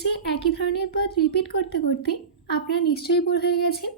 যে একই ধরনের পদ রিপিট করতে করতে আপনারা নিশ্চয়ই বোর হয়ে গেছেন।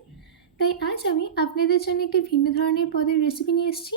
তাই আজ আমি আপনাদের জন্য একটি ভিন্ন ধরনের পদের রেসিপি নিয়ে এসেছি,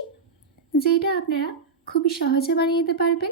যেটা আপনারা খুবই সহজে বানিয়ে নিতে পারবেন।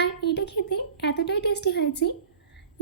আর এটা খেতে এতটাই টেস্টি হয় যে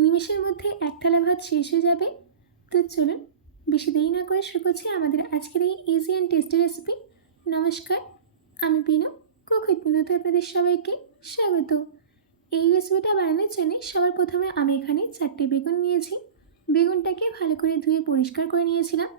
নিমেষের মধ্যে এক থালা ভাত শেষ হয়ে যাবে। তো চলুন বেশি দেরি না করে শুরু করছি আমাদের আজকের এই ইজি অ্যান্ড টেস্টি রেসিপি। নমস্কার, আমি পিনু, কুক উইথ পিনুতে আপনাদের সবাইকে স্বাগত। এই রেসিপিটা বানানোর জন্য সবার প্রথমে আমি এখানে 4টি বেগুন নিয়েছি। বেগুনটাকে ভালো করে ধুয়ে পরিষ্কার করে নিয়েছিলাম।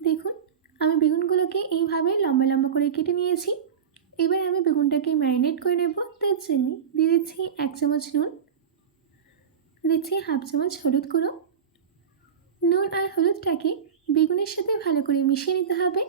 দেখুন, আমি বেগুনগুলোকে এইভাবে লম্বা লম্বা করে কেটে নিয়েছি। এবার আমি বেগুনটাকে ম্যারিনেট করে নেব। তার জন্য দিয়ে দিচ্ছি 1 চামচ নুন, দিচ্ছি 1/2 চামচ হলুদ গুঁড়ো। নুন আর হলুদটাকে বেগুনের সাথে ভালো করে মিশিয়ে নিতে হবে।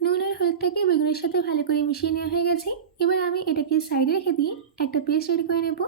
নুন আর হলুদটাকে বেগুনের সাথে ভালো করে মিশিয়ে নেওয়া হয়ে গেছে। এবার আমি এটাকে সাইডে রেখে দিয়ে একটা পেস্ট রেডি করে নেব।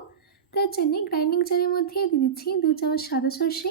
তার জন্যে গ্রাইন্ডিং জারের মধ্যে দিয়ে দিচ্ছি 2 চামচ সাদা সর্ষে,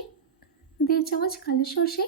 1.5 চামচ কালো সর্ষে,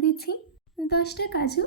দিচ্ছি 10টা কাজু,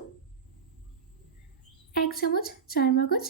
1 চামচ চারমগজ,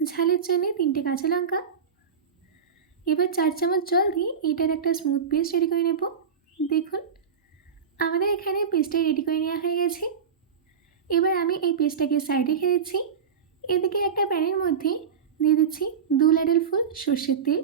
ঝালের জন্য 3টে কাঁচা লঙ্কা। এবার 4 চামচ জল দিয়ে এটার একটা স্মুথ পেস্ট রেডি করে নেব। দেখুন, আমাদের এখানে পেস্টটা রেডি করে নেওয়া হয়ে গেছে। এবার আমি এই পেস্টটাকে সাইডে রেখে দিচ্ছি। এদিকে একটা প্যানের মধ্যে দিয়ে দিচ্ছি 2 ladle ফুল সর্ষের তেল।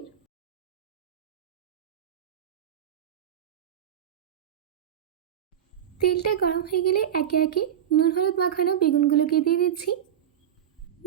তেলটা গরম হয়ে গেলে একে একে নুন হলুদ মাখানো বেগুনগুলোকে দিয়ে দিচ্ছি।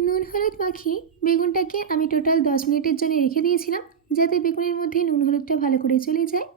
নুন হলুদ মাখিয়ে বেগুনটাকে আমি টোটাল 10 মিনিটের জন্য রেখে দিয়েছিলাম, যাতে বেগুনের মধ্যে নুন হলুদটা ভালো করে চলে যায়।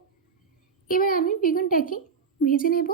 এবার আমি বেগুনটাকে ভেজে নেব।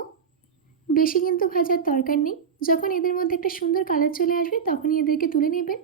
বেশি কিন্তু ভাজার দরকার নেই। যখন এদের মধ্যে একটা সুন্দর কালার চলে আসবে তখনই এদেরকে তুলে নেবেন।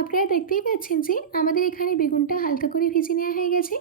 আপনারা দেখতেই পাচ্ছেন যে আমাদের এখানে বেগুনটা হালকা করে ভেজে নেওয়া হয়ে গেছে।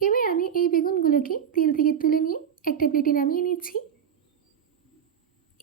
এবার আমি এই বেগুনগুলোকে তেল থেকে তুলে নিয়ে একটা প্লেটে নামিয়ে নিচ্ছি।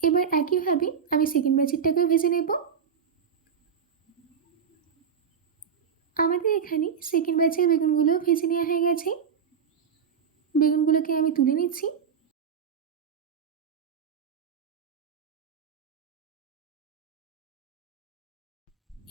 এবার একইভাবে আমি সেকেন্ড ব্যাচেরটাকেও ভেজে নেব। আমাদের এখানে সেকেন্ড ব্যাচের বেগুনগুলোও ভেজে নেওয়া হয়ে গেছে। বেগুনগুলোকে আমি তুলে নিচ্ছি।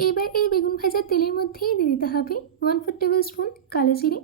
এবার এই বেগুন ভাজার তেলের মধ্যেই দিয়ে দিতে হবে 1/4 টেবিল স্পুন কালো জিরে।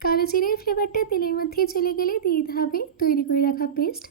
কালো জিরের ফ্লেভারটা তেলের মধ্যে চলে গেলে দিয়ে দিতে হবে তৈরি করে রাখা পেস্ট।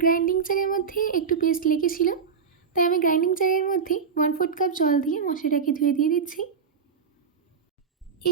গ্রাইন্ডিং জারের মধ্যে একটু পেস্ট লেগেছিল, তাই আমি গ্রাইন্ডিং জারের মধ্যে 1/4 কাপ জল দিয়ে মশলাটাকে ধুয়ে দিয়ে দিচ্ছি।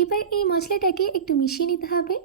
এবার এই মশলাটাকে একটু মিশিয়ে নিতে হবে।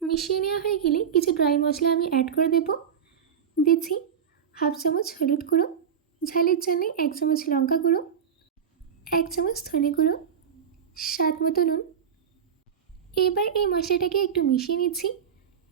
মিশিয়ে নেওয়া হয়ে গেলে কিছু ড্রাই মশলা আমি অ্যাড করে দেব। দিচ্ছি 1/2 চামচ হলুদ গুঁড়ো, ঝালের জন্য 1 চামচ লঙ্কা গুঁড়ো, 1 চামচ ধনে গুঁড়ো, স্বাদ মতো নুন। এবার এই মশলাটাকে একটু মিশিয়ে নিচ্ছি।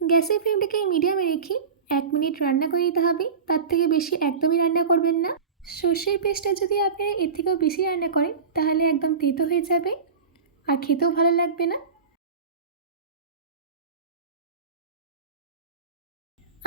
গ্যাসের ফ্লেমটাকে মিডিয়ামে রেখে 1 মিনিট রান্না করে নিতে হবে। তার থেকে বেশি একদমই রান্না করবেন না। সর্ষের পেস্টটা যদি আপনারা এর থেকেও বেশি রান্না করেন তাহলে একদম তেতো হয়ে যাবে আর খেতেও ভালো লাগবে না।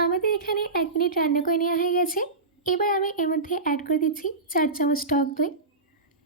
আমাদের এখানে 1 মিনিট রান্না করে নেওয়া হয়ে গেছে। এবার আমি এর মধ্যে অ্যাড করে দিচ্ছি 4 চামচ টক দই।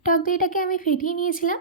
টক দইটাকে আমি ফেটিয়ে নিয়েছিলাম।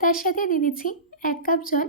তার সাথে দিয়ে দিচ্ছি 1 কাপ জল।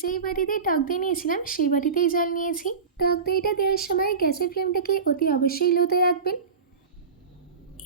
যেই বাটিতে টক দই নিয়েছিলাম সেই বাটিতেই জল নিয়েছি। টক দইটা দেওয়ার সময় গ্যাসের ফ্লেমটাকে অতি অবশ্যই লোতে রাখবেন।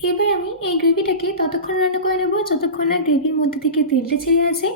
এবার আমি এই গ্রেভিটাকে ততক্ষণ রান্না করে নেব যতক্ষণ না গ্রেভির মধ্যে থেকে তেলটা ছেড়ে আছে।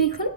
দেখুন,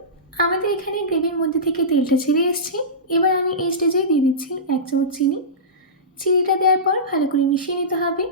আমাদের এখানে গ্রেভির মধ্যে থেকে তেলটা ছেড়ে এসছে। এবার আমি এই স্টেজে দিয়ে দিচ্ছি 1 চামচ চিনি। চিনিটা দেওয়ার পর ভালো করে মিশিয়ে নিতে হবে।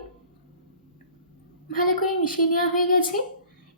ভালো করে মিশিয়ে নেওয়া হয়ে গেছে।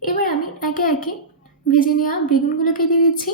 এবার আমি একে একে ভেজে নেওয়া বেগুনগুলোকে দিয়ে দিচ্ছি।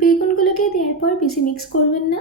বেগুনগুলোকে দেওয়ার পর বেশি মিক্স করবেন না,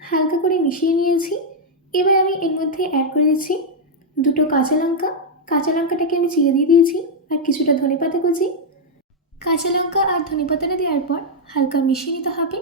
হালকা করে মিশিয়ে নিয়েছি। এবার আমি এর মধ্যে অ্যাড করে দিচ্ছি 2টো কাঁচা লঙ্কা। কাঁচা লঙ্কাটাকে আমি চিড়ে দিয়ে দিয়েছি আর কিছুটা ধনেপাতা কুচি। কাঁচা লঙ্কা আর ধনেপাতাটা দেওয়ার পর হালকা মিশিয়ে নিতে হবে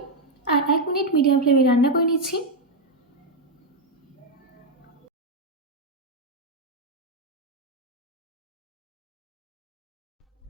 আর 1 মিনিট মিডিয়াম ফ্লেমে রান্না করে নিচ্ছি।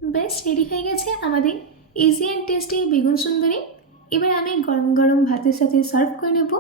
বেশ রেডি হয়ে গেছে আমাদের ইজি অ্যান্ড টেস্টি বেগুন সুন্দরী। এবার আমি গরম গরম ভাতের সাথে সার্ভ করে নেব।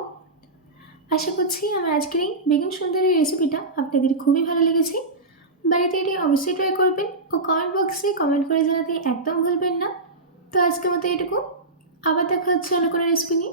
আশা করছি আমার আজকের এই বেগুন সুন্দরী রেসিপিটা আপনাদের খুবই ভালো লেগেছে। বাড়িতে এটি অবশ্যই ট্রাই করবেন ও কমেন্ট বক্সে কমেন্ট করে জানাতে একদম ভুলবেন না। তো আজকের মতো এটুকু। আবার দেখা হচ্ছে অন্য কোনো রেসিপি নিয়ে।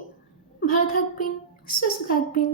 ভালো থাকবেন, সুস্থ থাকবেন।